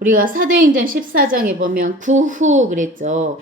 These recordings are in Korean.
우리가 사도행전 14장에 보면 구후 그랬죠.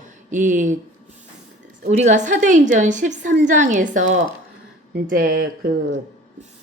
우리가 사도행전 13장에서 이제 그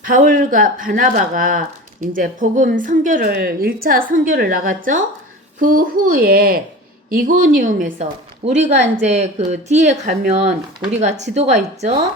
바울과 바나바가 이제 복음 선교를 1차 선교를 나갔죠. 그 후에 이고니움에서 우리가 이제 그 뒤에 가면 우리가 지도가 있죠.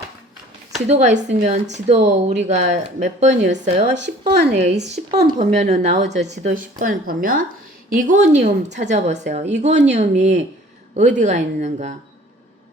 지도가 있으면 지도 우리가 몇 번이었어요? 10번이에요. 10번 보면은 나오죠. 지도 10번 보면 이고니움 찾아보세요. 이고니움이 어디가 있는가?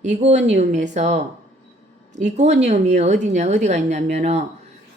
이고니움이 어디가 있냐면은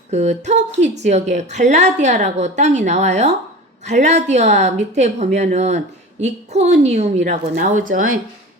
그 터키 지역에 갈라디아라고 땅이 나와요. 갈라디아 밑에 보면은 이코니움이라고 나오죠.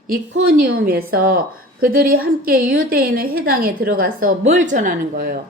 이코니움에서 그들이 함께 유대인의 회당에 들어가서 뭘 전하는 거예요?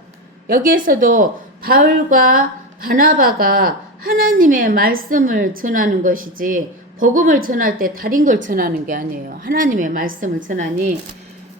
여기에서도 바울과 바나바가 하나님의 말씀을 전하는 것이지 복음을 전할 때 다른 걸 전하는 게 아니에요. 하나님의 말씀을 전하니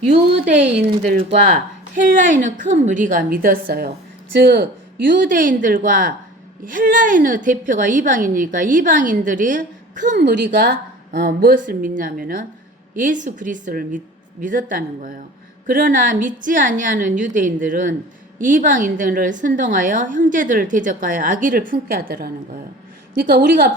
유대인들과 헬라인의 큰 무리가 믿었어요. 즉 유대인들과 헬라인의 대표가 이방인이니까 이방인들이 큰 무리가 무엇을 믿냐면은 예수 그리스도를 믿었다는 거예요. 그러나 믿지 아니하는 유대인들은 이방인들을 선동하여 형제들을 대적하여 악의를 품게 하더라는 거예요. 그러니까 우리가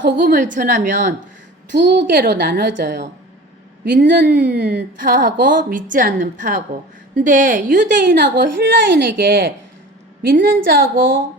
복음을 전하면 두 개로 나눠져요. 믿는 파하고 믿지 않는 파하고. 근데 유대인하고 헬라인에게 믿는 자하고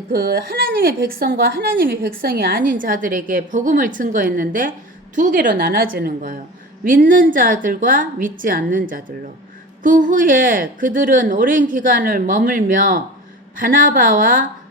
하나님의 백성과 하나님의 백성이 아닌 자들에게 복음을 증거했는데 두 개로 나눠지는 거예요. 믿는 자들과 믿지 않는 자들로. 그 후에 그들은 오랜 기간을 머물며 바나바와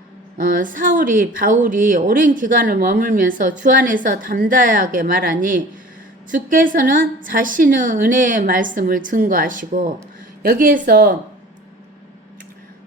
바울이 오랜 기간을 머물면서 주 안에서 담대하게 말하니 주께서는 자신의 은혜의 말씀을 증거하시고, 여기에서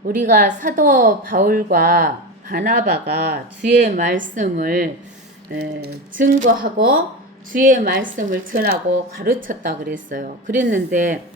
우리가 사도 바울과 바나바가 주의 말씀을 증거하고 주의 말씀을 전하고 가르쳤다 그랬어요. 그랬는데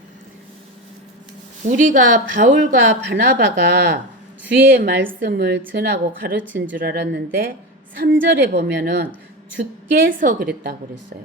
우리가 바울과 바나바가 주의 말씀을 전하고 가르친 줄 알았는데 3절에 보면은 주께서 그랬다고 그랬어요.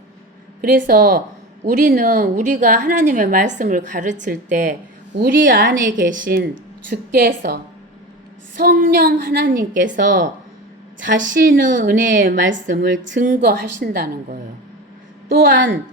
그래서 우리가 하나님의 말씀을 가르칠 때 우리 안에 계신 주께서, 성령 하나님께서 자신의 은혜의 말씀을 증거하신다는 거예요. 또한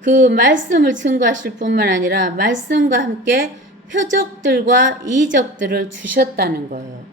그 말씀을 증거하실 뿐만 아니라 말씀과 함께 표적들과 이적들을 주셨다는 거예요.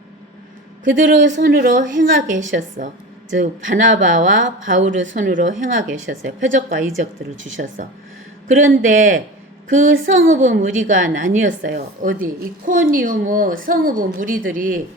그들의 손으로 행하게 하셨어. 즉 바나바와 바울의 손으로 행하게 하셨어요. 표적과 이적들을 주셨어. 그런데 그 성읍의 무리가 나뉘었어요. 이코니움의 성읍의 무리들이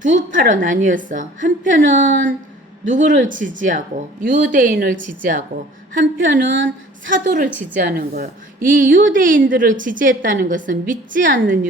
두 파로 나뉘었어. 한편은 누구를 지지하고 유대인을 지지하고 한편은 사도를 지지하는 거예요. 이 유대인들을 지지했다는 것은 믿지 않는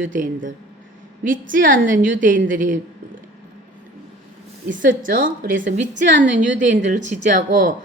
유대인들이 있었죠. 그래서 믿지 않는 유대인들을 지지하고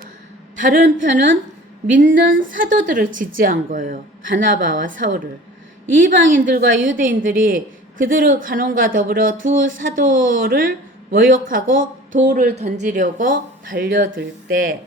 다른 편은 믿는 사도들을 지지한 거예요. 바나바와 사울을. 이방인들과 유대인들이 그들의 간원과 더불어 두 사도를 모욕하고 돌을 던지려고 달려들 때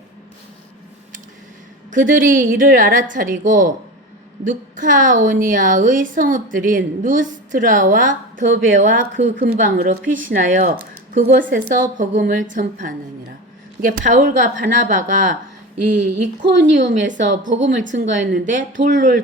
그들이 이를 알아차리고 누카오니아의 성읍들인 누스트라와 더베와 그 근방으로 피신하여 그곳에서 복음을 전파하느니라. 이게 바울과 바나바가 이 이코니움에서 복음을 증거했는데 돌로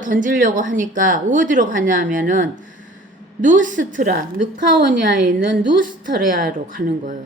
던지려고 하니까 어디로 가냐 하면은 누카오니아에 있는 누스트리아로 가는 거예요.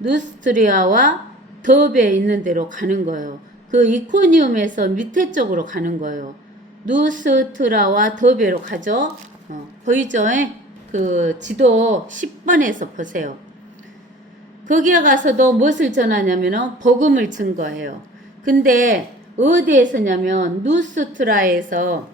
누스트리아와 더베에 있는 데로 가는 거예요. 그 이코니움에서 밑에 쪽으로 가는 거예요. 누스트라와 더베로 가죠. 보이죠? 그 지도 10번에서 보세요. 거기에 가서도 무엇을 전하냐면 복음을 증거해요. 근데 어디에서냐면 누스트라에서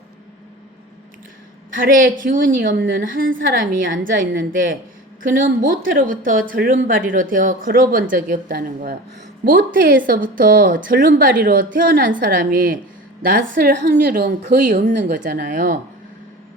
발에 기운이 없는 한 사람이 앉아 있는데 그는 모태로부터 절름발이로 되어 걸어본 적이 없다는 거예요. 모태에서부터 절름발이로 태어난 사람이 낫을 확률은 거의 없는 거잖아요.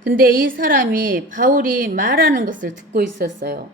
근데 이 사람이 바울이 말하는 것을 듣고 있었어요.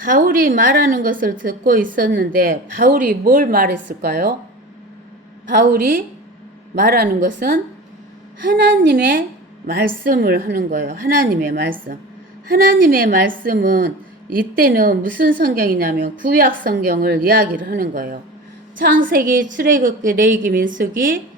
바울이 말하는 것을 듣고 있었는데 바울이 뭘 말했을까요? 바울이 말하는 것은 하나님의 말씀을 하는 거예요. 하나님의 말씀. 하나님의 말씀은 이때는 무슨 성경이냐면 구약 성경을 이야기를 하는 거예요. 창세기, 출애굽기, 레위기, 민수기,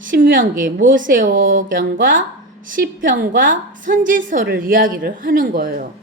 신명기, 모세오경과 시편과 선지서를 이야기를 하는 거예요.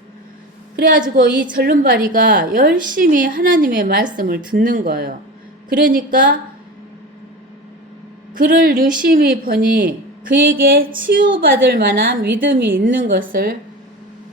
그래가지고 이 절름발이가 열심히 하나님의 말씀을 듣는 거예요. 그러니까 그를 유심히 보니 그에게 치유받을 만한 믿음이 있는 것을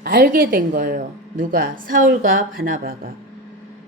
알게 된 거예요. 누가? 사울과 바나바가.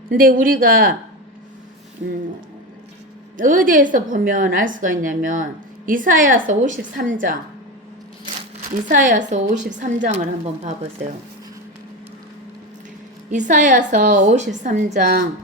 근데 우리가 어디에서 보면 알 수가 있냐면 이사야서 53장 이사야서 53장을 한번 봐보세요. 이사야서 53장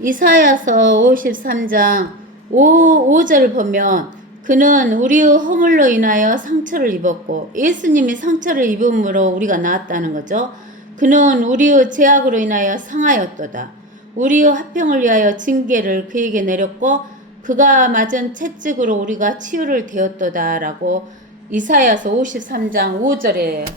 이사야서 53장 5절을 보면 그는 우리의 허물로 인하여 상처를 입었고 예수님이 상처를 입음으로 우리가 나았다는 거죠. 그는 우리의 죄악으로 인하여 상하였도다. 우리의 화평을 위하여 징계를 그에게 내렸고 그가 맞은 채찍으로 우리가 치유를 되었도다 라고 이사야서 53장 5절에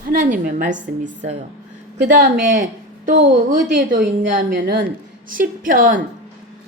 하나님의 말씀이 있어요. 그 다음에 또 어디에도 있냐면은 시편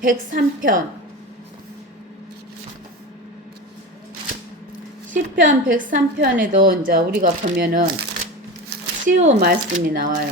103편 시편 103편에도 이제 우리가 보면은 치유 말씀이 나와요.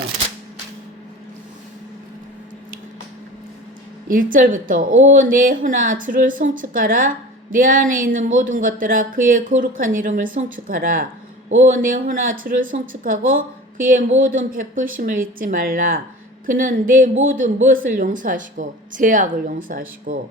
1절부터 오 내 혼아 주를 송축하라. 내 안에 있는 모든 것들아 그의 거룩한 이름을 송축하라. 오 내 혼아 주를 송축하고 그의 모든 베푸심을 잊지 말라. 그는 내 모든 무엇을 용서하시고 죄악을 용서하시고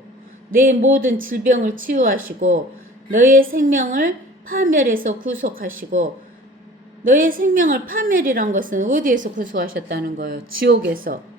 내 모든 질병을 치유하시고 너의 생명을 파멸에서 구속하시고 너의 생명을 파멸이란 것은 어디에서 구속하셨다는 거예요? 지옥에서.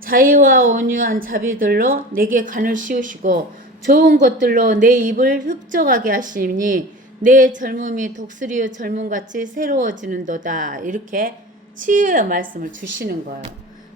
자애와 온유한 자비들로 내게 간을 씌우시고 좋은 것들로 내 입을 흡족하게 하시니 내 젊음이 독수리의 젊음같이 새로워지는도다. 이렇게 치유의 말씀을 주시는 거예요.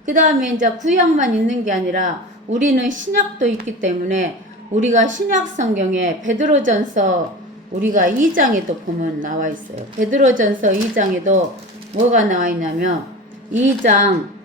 그 다음에 이제 구약만 있는 게 아니라 우리는 신약도 있기 때문에 우리가 신약 성경에 베드로전서 우리가 2장에도 보면 나와 있어요. 베드로전서 2장에도 뭐가 나와 있냐면 2장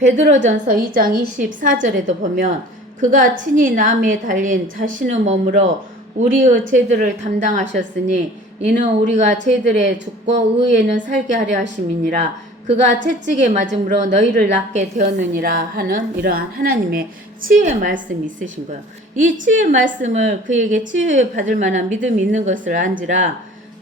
베드로전서 2장 24절에도 보면 그가 친히 남에 달린 자신의 몸으로 우리의 죄들을 담당하셨으니 이는 우리가 죄들에 죽고 의에는 살게 하려 하심이니라. 그가 채찍에 맞음으로 너희를 낫게 되었느니라 하는 이러한 하나님의 치유의 말씀이 있으신 거예요. 이 치유의 말씀을 그에게 치유에 받을 만한 믿음이 있는 것을 안지라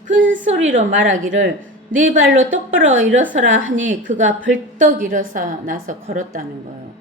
큰 소리로 말하기를 네 발로 똑바로 일어서라 하니 그가 벌떡 일어나서 걸었다는 거예요.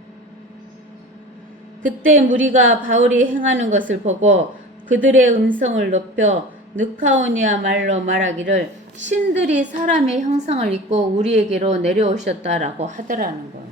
그때 무리가 바울이 행하는 것을 보고 그들의 음성을 높여 느카오니아 말로 말하기를 신들이 사람의 형상을 입고 우리에게로 내려오셨다라고 하더라는 거예요.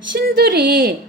신들이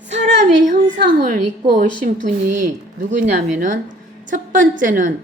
사람의 형상을 입고 오신 분이 누구냐면은 첫 번째는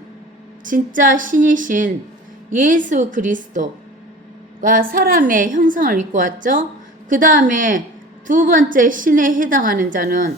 진짜 신이신 예수 그리스도가 사람의 형상을 입고 왔죠. 그 다음에 두 번째 신에 해당하는 자는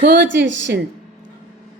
거짓 신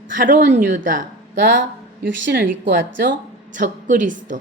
가룟 유다가 육신을 입고 왔죠. 적그리스도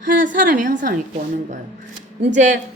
하나 사람의 형상을 입고 오는 거예요. 이제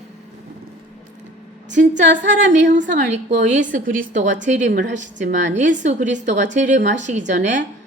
진짜 사람의 형상을 입고 예수 그리스도가 재림을 하시지만 예수 그리스도가 재림하시기 전에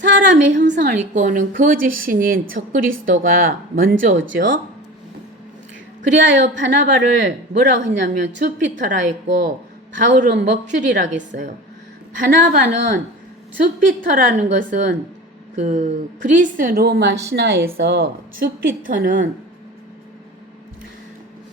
사람의 형상을 입고 오는 거짓 신인 적그리스도가 먼저 오죠. 그리하여 바나바를 뭐라고 했냐면 주피터라 했고 바울은 머큐리라고 했어요. 바나바는 주피터라는 것은 그 그리스 로마 신화에서 주피터는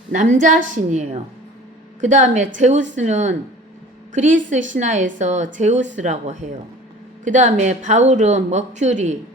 남자 신이에요. 그 다음에 제우스는 그리스 신화에서 제우스라고 해요. 그 다음에 바울은 머큐리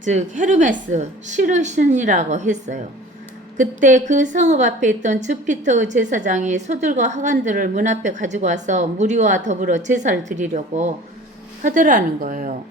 즉 헤르메스 시르신이라고 했어요. 그때 그 성읍 앞에 있던 주피터의 제사장이 소들과 하관들을 문 앞에 가지고 와서 무리와 더불어 제사를 드리려고 하더라는 거예요.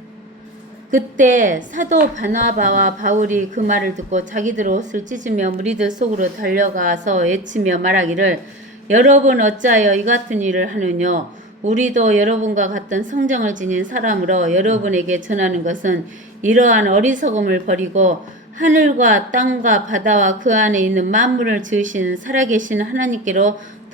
그때 사도 바나바와 바울이 그 말을 듣고 자기들 옷을 찢으며 무리들 속으로 달려가서 외치며 말하기를, 여러분 어찌하여 이 같은 일을 하느뇨? 우리도 여러분과 같은 성정을 지닌 사람으로 여러분에게 전하는 것은 이러한 어리석음을 버리고 하늘과 땅과 바다와 그 안에 있는 만물을 지으신 살아계신 하나님께로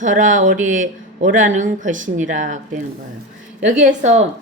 돌아오라는 것이니라 그러는 거예요. 여기에서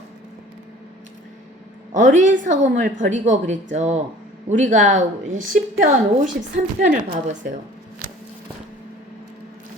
어리석음을 버리고 그랬죠. 우리가 시편 53편을 봐보세요.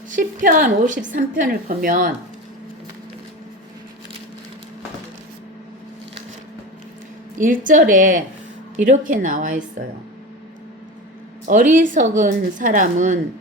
시편 53편을 보면 (1절에) 이렇게 나와 있어요. 어리석은 자는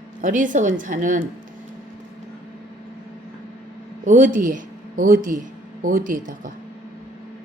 어디에다가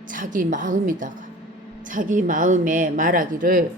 자기 마음에 말하기를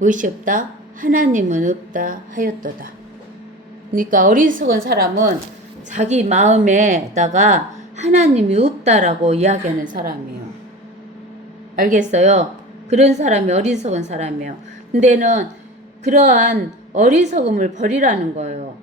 의시 없다 하나님은 없다 하였도다. 그러니까 어리석은 사람은 자기 마음에다가 하나님이 없다라고 이야기하는 사람이에요. 알겠어요? 그런 사람이 어리석은 사람이에요. 근데는 그러한 어리석음을 버리라는 거예요.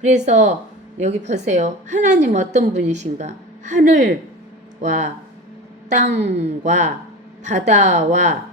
그래서 여기 보세요. 하나님 어떤 분이신가? 하늘과 땅과 바다와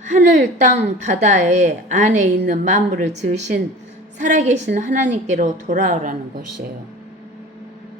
하늘, 땅, 바다의 안에 있는 만물을 지으신 살아계신 하나님께로 돌아오라는 것이에요.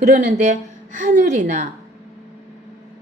그러는데 하늘이나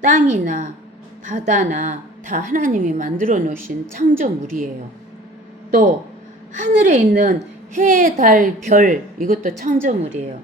땅이나 바다나 다 하나님이 만들어 놓으신 창조물이에요. 또 하늘에 있는 해, 달, 별 이것도 창조물이에요.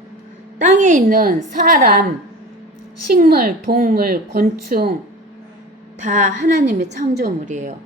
땅에 있는 사람, 식물, 동물, 곤충 다 하나님의 창조물이에요.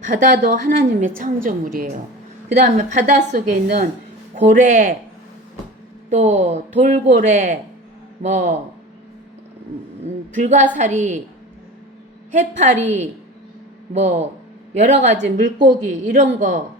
바다도 하나님의 창조물이에요. 그 다음에 바닷속에 있는 고래, 또 돌고래, 불가사리, 해파리, 여러가지 물고기 이런 거,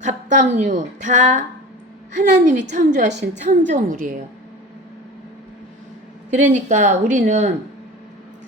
갑각류 다 하나님이 창조하신 창조물이에요. 그러니까 우리는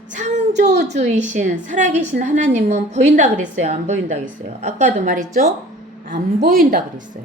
창조주이신 살아계신 하나님은 보인다 그랬어요? 안 보인다 그랬어요? 아까도 말했죠? 안 보인다 그랬어요.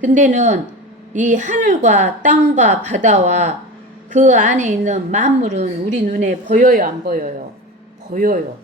근데는 이 하늘과 땅과 바다와 그 안에 있는 만물은 우리 눈에 보여요? 안 보여요? 보여요.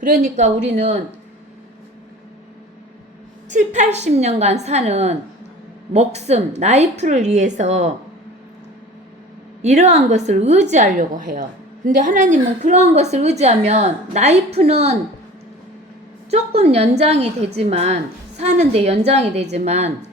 그러니까 우리는 7, 80년간 사는 목숨, 라이프를 위해서 이러한 것을 의지하려고 해요. 근데 하나님은 그러한 것을 의지하면 라이프는 조금 연장이 되지만, 사는데 연장이 되지만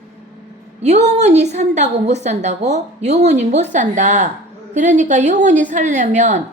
영원히 산다고 못 산다고? 영원히 못 산다. 그러니까 영원히 살려면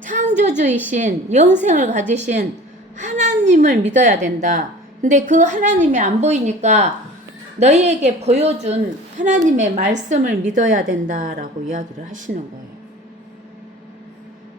창조주이신 영생을 가지신 하나님을 믿어야 된다. 근데 그 하나님이 안 보이니까 너희에게 보여준 하나님의 말씀을 믿어야 된다라고 이야기를 하시는 거예요.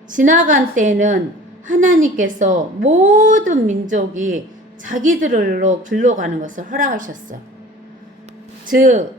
지나간 때에는 하나님께서 모든 민족이 자기들로 길로 가는 것을 허락하셨어. 즉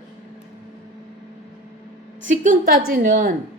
지금까지는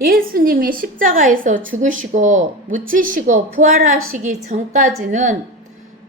예수님이 십자가에서 죽으시고 묻히시고 부활하시기 전까지는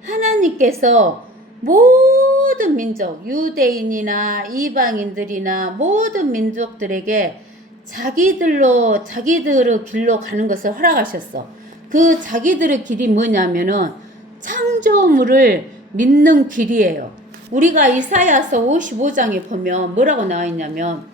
하나님께서 모든 민족, 유대인이나 이방인들이나 모든 민족들에게 자기들의 길로 가는 것을 허락하셨어. 그 자기들의 길이 뭐냐면은 창조물을 믿는 길이에요. 우리가 이사야서 55장에 보면 뭐라고 나와 있냐면,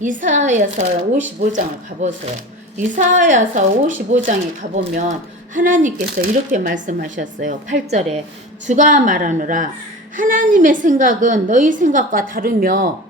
이사야서 55장을 가보세요. 이사야서 55장에 가보면 하나님께서 이렇게 말씀하셨어요. 8절에 주가 말하노라, 하나님의 생각은 너희 생각과 다르며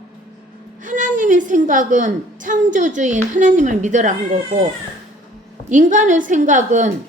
하나님의 생각은 창조주인 하나님을 믿어라 한 거고, 인간의 생각은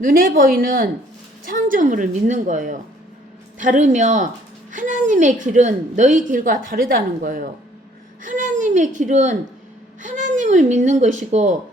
눈에 보이는 창조물을 믿는 거예요. 다르며 하나님의 길은 너희 길과 다르다는 거예요. 하나님의 길은 하나님을 믿는 것이고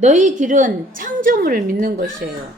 너희 길은 창조물을 믿는 것이에요.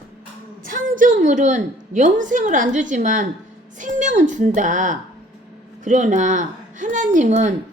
창조물은 영생을 안 주지만 생명은 준다. 그러나 하나님은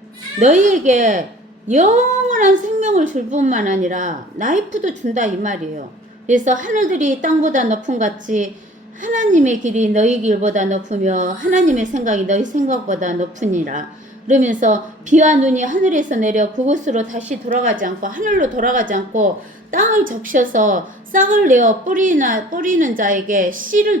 너희에게 영원한 생명을 줄 뿐만 아니라 라이프도 준다 이 말이에요. 그래서 하늘들이 땅보다 높음 같이 하나님의 길이 너희 길보다 높으며 하나님의 생각이 너희 생각보다 높으니라. 그러면서 비와 눈이 하늘에서 내려 그곳으로 다시 돌아가지 않고 하늘로 돌아가지 않고 땅을 적셔서 싹을 내어 뿌리는 자에게 씨를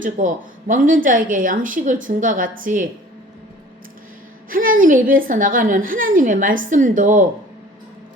주고 먹는 자에게 양식을 준과 같이 하나님의 입에서 나가는 하나님의 말씀도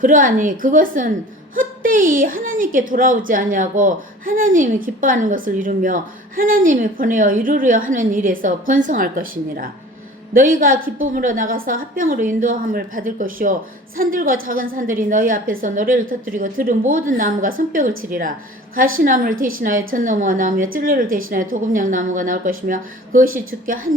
그러하니 그것은 헛되이 하나님께 돌아오지 아니하고 하나님이 기뻐하는 것을 이루며 하나님이 보내어 이루려 하는 일에서 번성할 것이니라. 너희가 기쁨으로 나가서 합병으로 인도함을 받을 것이요 산들과 작은 산들이 너희 앞에서 노래를 터뜨리고 들은 모든 나무가 손뼉을 치리라. 가시나무를 대신하여 젖나무가 나오며 찔레를 대신하여 도금냥 나무가 나올 것이며 그것이 주께 한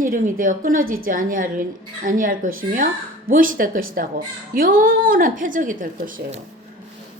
이름이 되어 끊어지지 아니할 것이며 무엇이 될 것이다고 영원한 표적이 될 것이에요.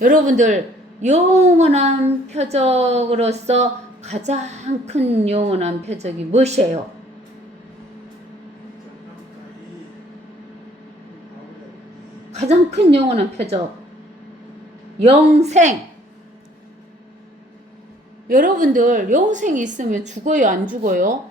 여러분들 영원한 표적으로서 가장 큰 영원한 표적이 무엇이에요? 가장 큰 영원한 표적 영생. 여러분들 영생이 있으면 죽어요 안 죽어요?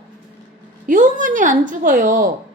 영원히 안 죽어요.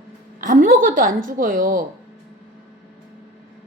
안 먹어도 안 죽어요.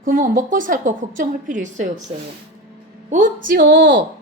그러면 먹고 살 거 걱정할 필요 있어요 없어요? 없지요.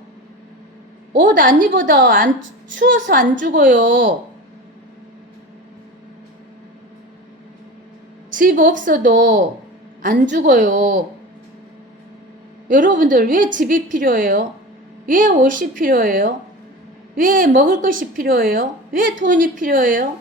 옷 안 입어도 안 추워서 안 죽어요. 집 없어도 안 죽어요. 여러분들 왜 집이 필요해요? 왜 옷이 필요해요? 왜 먹을 것이 필요해요? 왜 돈이 필요해요?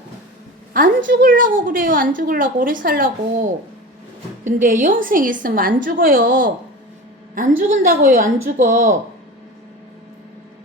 안 죽으려고 그래요. 안 죽으려고 오래 살라고. 근데 영생이 있으면 안 죽어요. 안 죽은다고요. 안 죽어.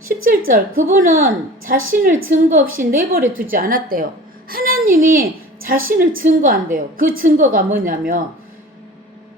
17절 그분은 자신을 증거 없이 내버려 두지 않았대요. 하나님이 자신을 증거한대요. 그 증거가 뭐냐면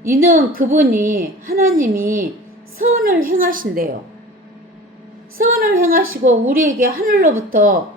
이는 그분이 하나님이 선을 행하신대요. 선을 행하시고 우리에게 하늘로부터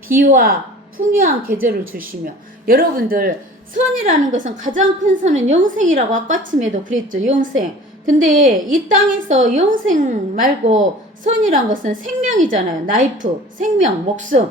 비와 풍요한 계절을 주시며 여러분들 선이라는 것은 가장 큰 선은 영생이라고 아까쯤에도 그랬죠. 영생. 근데 이 땅에서 영생 말고 선이란 것은 생명이잖아요. 라이프, 생명, 목숨.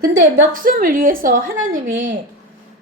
근데 목숨을 위해서 하나님이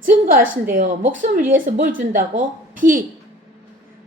증거하신대요. 목숨을 위해서 뭘 준다고? 비,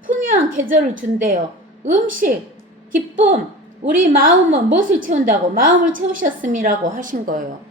풍요한 계절을 준대요. 음식, 기쁨, 우리 마음은 무엇을 채운다고? 마음을 채우셨음이라고 하신 거예요.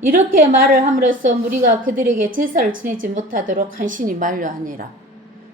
이렇게 말을 함으로써 우리가 그들에게 제사를 지내지 못하도록 간신히 만류하니라.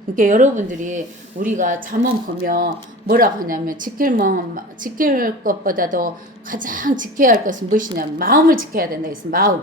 그러니까 여러분들이 우리가 잠언 보면 뭐라고 하냐면 지킬 것보다도 가장 지켜야 할 것은 무엇이냐면 마음을 지켜야 된다 했어. 마음.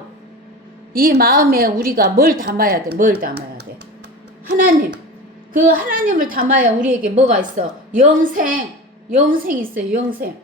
이 마음에 우리가 뭘 담아야 돼? 뭘 담아야 돼? 하나님. 그 하나님을 담아야 우리에게 뭐가 있어? 영생이 있어요. 영생.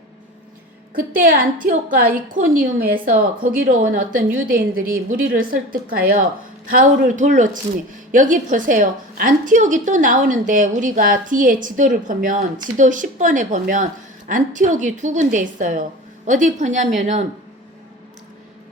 그때 안티옥과 이코니움에서 거기로 온 어떤 유대인들이 무리를 설득하여 바울을 돌로 치니 여기 보세요. 안티옥이 또 나오는데 우리가 뒤에 지도를 보면 지도 10번에 보면 안티옥이 두 군데 있어요. 어디 보냐면은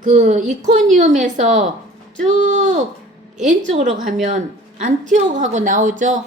그 이코니움에서 쭉 왼쪽으로 가면 안티옥하고 나오죠.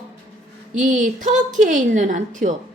이 터키에 있는 안티옥.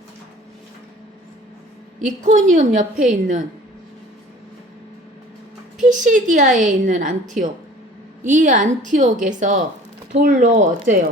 이코니움 옆에 있는 피시디아에 있는 안티옥. 이 안티옥에서 돌로 어째요?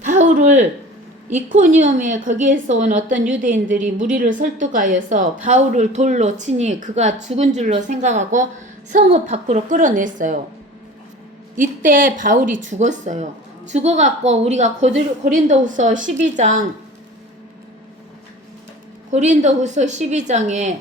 바울을 이코니움에 거기에서 온 어떤 유대인들이 무리를 설득하여서 바울을 돌로 치니 그가 죽은 줄로 생각하고 성읍 밖으로 끌어냈어요. 이때 바울이 죽었어요. 죽어갖고 우리가 고린도후서 12장에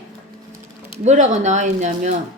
뭐라고 나와 있냐면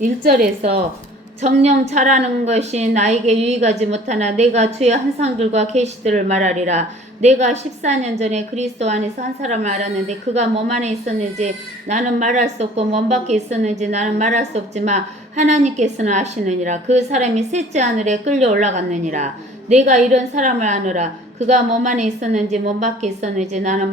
1절에서 정령 잘하는 것이 나에게 유익하지 못하나 내가 주의 한상들과 계시들을 말하리라. 내가 14년 전에 그리스도 안에서 한 사람을 알았는데 그가 몸 안에 있었는지 나는 말할 수 없고 몸 밖에 있었는지 나는 말할 수 없지만 하나님께서는 아시느니라. 그 사람이 셋째 하늘에 끌려 올라갔느니라. 내가 이런 사람을 아노라. 그가 몸 안에 있었는지 몸 밖에 있었는지 나는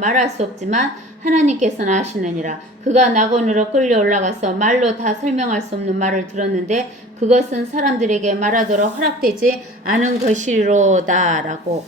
말할 수 없지만 하나님께서는 아시느니라. 그가 낙원으로 끌려 올라가서 말로 다 설명할 수 없는 말을 들었는데 그것은 사람들에게 말하도록 허락되지 않은 것이로다 라고.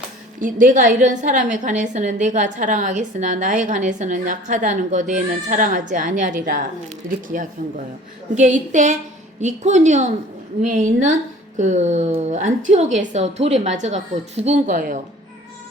내가 이런 사람에 관해서는 내가 자랑하겠으나 나에 관해서는 약하다는 것 외에는 자랑하지 아니하리라. 이렇게 이야기한 거예요. 이게 이때 이코니움에 있는 그 안티옥에서 돌에 맞아갖고 죽은 거예요.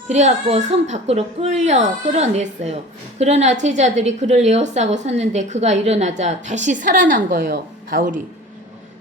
그래갖고 성 밖으로 끌어냈어요. 그러나 제자들이 그를 에워싸고 섰는데 그가 일어나자 다시 살아난 거예요. 바울이.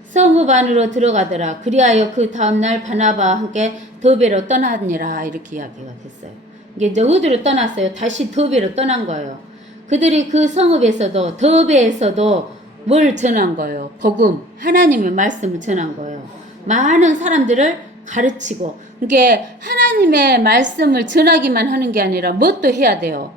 성읍 안으로 들어가더라. 그리하여 그 다음날 바나바와 함께 더베로 떠나니라. 이렇게 이야기가 됐어요. 이게 이제 어디로 떠났어요? 다시 더베로 떠난 거예요. 그들이 그 성읍에서도 더베에서도 뭘 전한 거예요? 복음, 하나님의 말씀을 전한 거예요. 많은 사람들을 가르치고, 이게 하나님의 말씀을 전하기만 하는 게 아니라 뭣도 해야 돼요?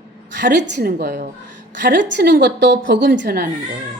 가르치는 거예요. 가르치는 것도 복음 전하는 거예요.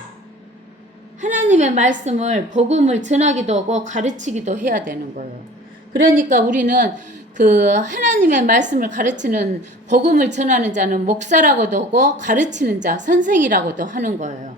하나님의 말씀을 복음을 전하기도 하고 가르치기도 해야 되는 거예요. 그러니까 우리는 그 하나님의 말씀을 가르치는 복음을 전하는 자는 목사라고도 하고 가르치는 자 선생이라고도 하는 거예요.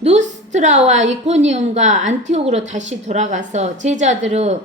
누스트라와 이코니움과 안티옥으로 다시 돌아가서 제자들의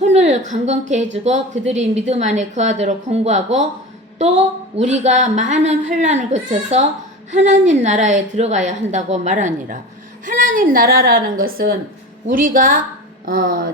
혼을 강건케 해주고 그들이 믿음 안에 거하도록 공부하고 또 우리가 많은 환난을 거쳐서 하나님 나라에 들어가야 한다고 말하니라. 하나님 나라라는 것은 우리가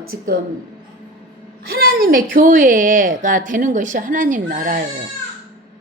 지금 하나님의 교회가 되는 것이 하나님 나라예요.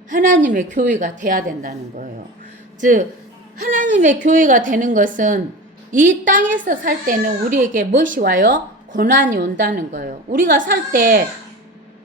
하나님의 교회가 돼야 된다는 거예요. 즉 하나님의 교회가 되는 것은 이 땅에서 살 때는 우리에게 무엇이 와요? 고난이 온다는 거예요. 우리가 살 때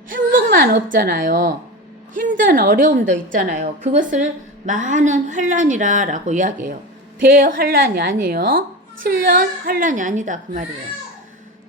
행복만 없잖아요. 힘든 어려움도 있잖아요. 그것을 많은 환난이라고 이야기해요. 대환난이 아니에요. 7년 환난이 아니다 그 말이에요.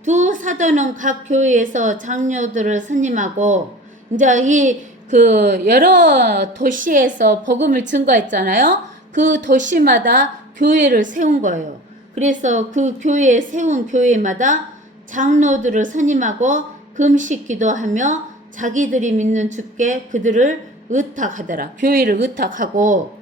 두 사도는 각 교회에서 장로들을 선임하고 이제 이 그 여러 도시에서 복음을 증거했잖아요. 그 도시마다 교회를 세운 거예요. 그래서 그 교회에 세운 교회마다 장로들을 선임하고 금식 기도하며 자기들이 믿는 주께 그들을 의탁하더라. 교회를 의탁하고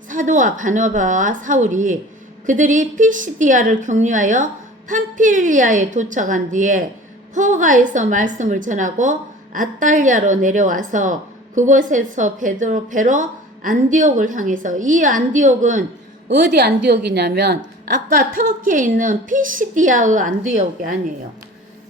사도와 바나바와 사울이 그들이 피시디아를 경유하여 팜필리아에 도착한 뒤에 퍼가에서 말씀을 전하고 아탈리아로 내려와서 그곳에서 배로 안디옥을 향해서, 이 안디옥은 어디 안디옥이냐면 아까 터키에 있는 피시디아의 안디옥이 아니에요.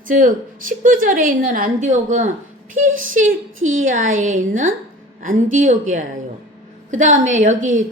즉 19절에 있는 안디옥은 피시디아에 있는 안디옥이에요. 그 다음에 여기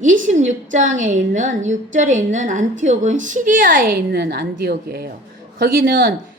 26장에 있는 6절에 있는 안티옥은 시리아에 있는 안디옥이에요. 거기는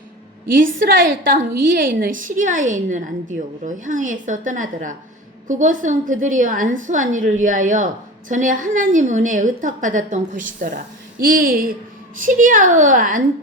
이스라엘 땅 위에 있는 시리아에 있는 안디옥으로 향해서 떠나더라. 그곳은 그들이 안수한 일을 위하여 전에 하나님 은혜에 의탁받았던 곳이더라. 이 시리아의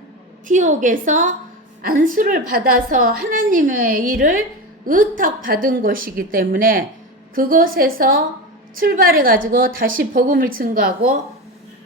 안티옥에서 안수를 받아서 하나님의 일을 의탁받은 곳이기 때문에 그곳에서 출발해가지고 다시 복음을 증거하고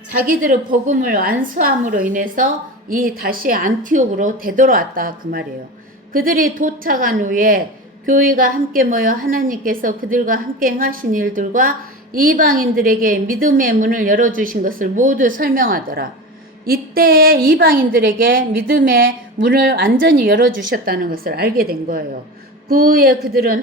자기들의 복음을 안수함으로 인해서 이 다시 안티옥으로 되돌아왔다 그 말이에요. 그들이 도착한 후에 교회가 함께 모여 하나님께서 그들과 함께 행하신 일들과 이방인들에게 믿음의 문을 열어주신 것을 모두 설명하더라. 이때에 이방인들에게 믿음의 문을 완전히 열어주셨다는 것을 알게 된 거예요. 그 후에 그들은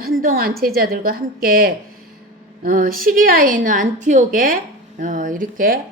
한동안 제자들과 함께 시리아에 있는 안티옥에 이렇게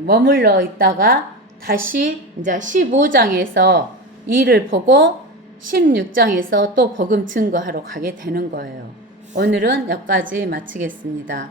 머물러 있다가 다시 이제 15장에서 일을 보고 16장에서 또 복음 증거하러 가게 되는 거예요. 오늘은 여기까지 마치겠습니다.